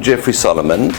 Jeffrey Solomon,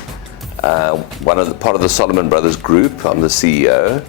part of the Solomon Brothers Group. I'm the CEO,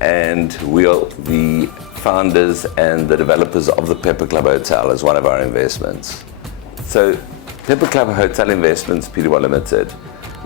and we are the founders and the developers of the PepperClub Hotel as one of our investments. So PepperClub Hotel Investments Pty Limited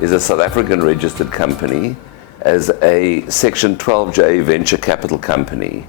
is a South African registered company as a Section 12J venture capital company.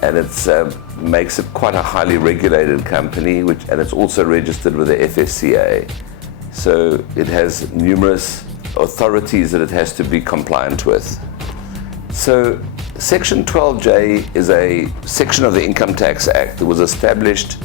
And it makes it quite a highly regulated company, and it's also registered with the FSCA. So it has numerous authorities that it has to be compliant with. So Section 12J is a section of the Income Tax Act that was established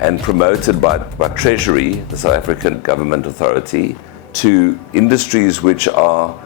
and promoted by Treasury, the South African government authority, to industries which are,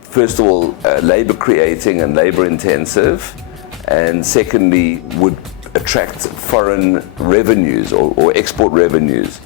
first of all, labor creating and labor intensive, and secondly, would attract foreign revenues or export revenues.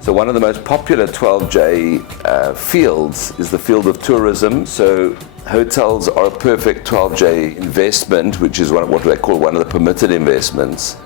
So one of the most popular 12J fields is the field of tourism. So hotels are a perfect 12J investment, which is what they call one of the permitted investments.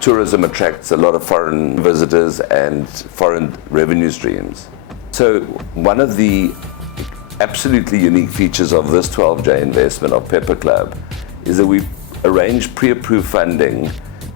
Tourism attracts a lot of foreign visitors and foreign revenue streams. So one of the absolutely unique features of this 12J investment of PepperClub is that we've arranged pre-approved funding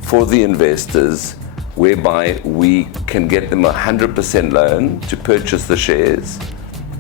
for the investors, whereby we can get them a 100% loan to purchase the shares,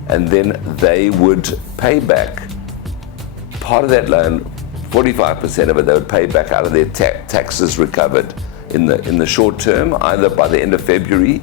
and then they would pay back part of that loan. 45% of it they would pay back out of their taxes recovered in the short term, either by the end of February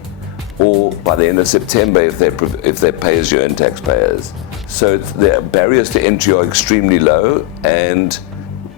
or by the end of September if they're pay-as-you-earn taxpayers. So the barriers to entry are extremely low, and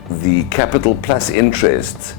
the capital plus interest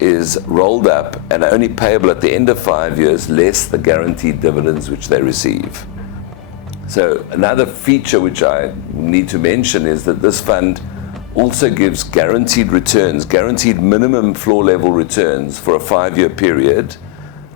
is rolled up and only payable at the end of 5 years, less the guaranteed dividends which they receive. So another feature which I need to mention is that this fund also gives guaranteed returns, guaranteed minimum floor level returns for a 5-year period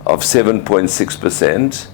of 7.6%.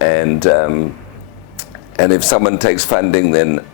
And if someone takes funding, then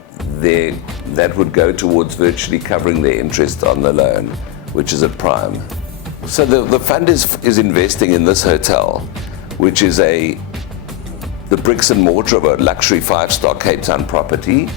that would go towards virtually covering their interest on the loan, which is at prime. So the fund is investing in this hotel, which is the bricks and mortar of a luxury 5-star Cape Town property,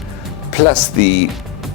plus the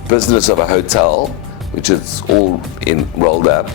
business of a hotel, which is all rolled up.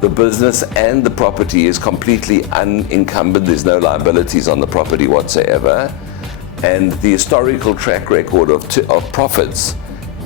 The business and the property is completely unencumbered. There's no liabilities on the property whatsoever. And the historical track record of profits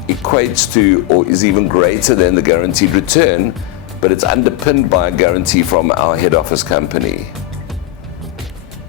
equates to, or is even greater than, the guaranteed return, but it's underpinned by a guarantee from our head office company.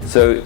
So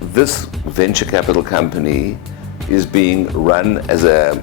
this venture capital company is being run as a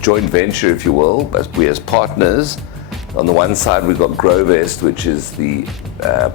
joint venture, if you will, as partners. On the one side, we've got Grovest, which is the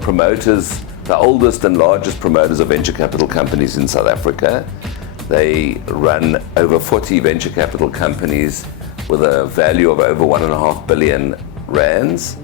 promoters, the oldest and largest promoters of venture capital companies in South Africa. They run over 40 venture capital companies with a value of over 1.5 billion rands,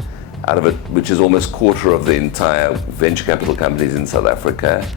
out of it, which is almost a quarter of the entire venture capital companies in South Africa.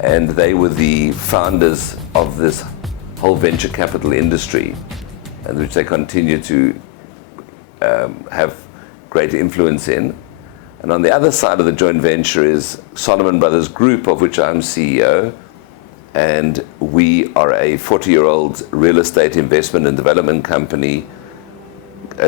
And they were the founders of this whole venture capital industry, and which they continue to have great influence in. And on the other side of the joint venture is Solomon Brothers Group, of which I'm CEO, and we are a 40-year-old real estate investment and development company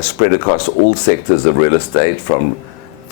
spread across all sectors of real estate, from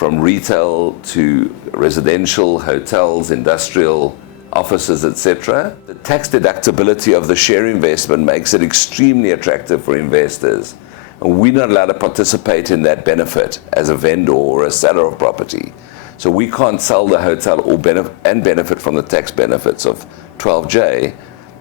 retail to residential, hotels, industrial, offices, etc. The tax deductibility of the share investment makes it extremely attractive for investors. And we're not allowed to participate in that benefit as a vendor or a seller of property. So we can't sell the hotel or benefit from the tax benefits of 12J,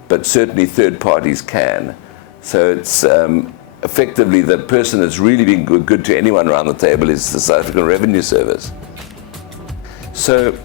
but certainly third parties can. So it's effectively the person that's really been good to anyone around the table is the South African Revenue Service. So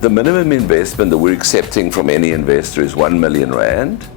the minimum investment that we're accepting from any investor is 1 million rand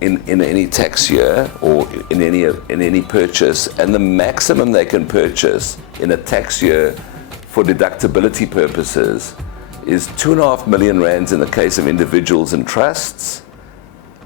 in any tax year or in any purchase, and the maximum they can purchase in a tax year for deductibility purposes is 2.5 million rands in the case of individuals and trusts,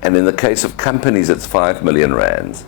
and in the case of companies it's 5 million rands.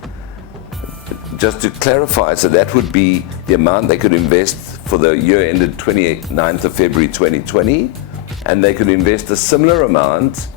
Just to clarify, so that would be the amount they could invest for the year ended 29th of February 2020, and they could invest a similar amount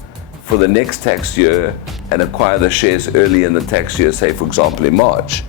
for the next tax year and acquire the shares early in the tax year, say for example in March.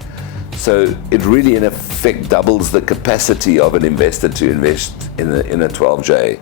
So it really in effect doubles the capacity of an investor to invest in a 12J.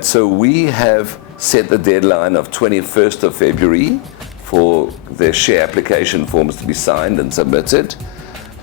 So we have set the deadline of 21st of February for their share application forms to be signed and submitted,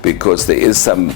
because there is some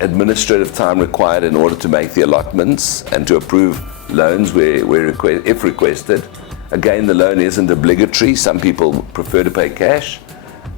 administrative time required in order to make the allotments and to approve loans if requested. Again, the loan isn't obligatory. Some people prefer to pay cash,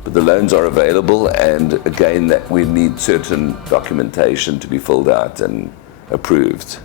but the loans are available, and again, that we need certain documentation to be filled out and approved.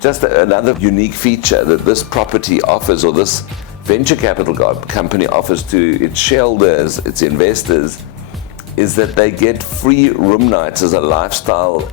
Just another unique feature that this property offers, or this venture capital company offers to its shareholders, its investors, is that they get free room nights as a lifestyle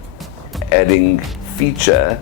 adding feature,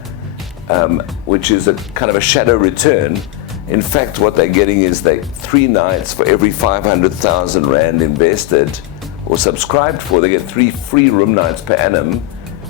which is a kind of a shadow return. In fact, what they're getting is 3 nights for every 500,000 Rand invested or subscribed for. They get 3 free room nights per annum,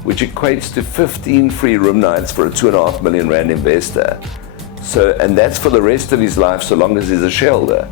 which equates to 15 free room nights for a 2.5 million Rand investor. So, and that's for the rest of his life, so long as he's a shareholder.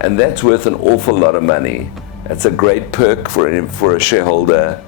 And that's worth an awful lot of money. It's a great perk for a shareholder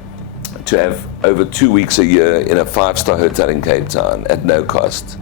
to have over 2 weeks a year in a 5-star hotel in Cape Town at no cost.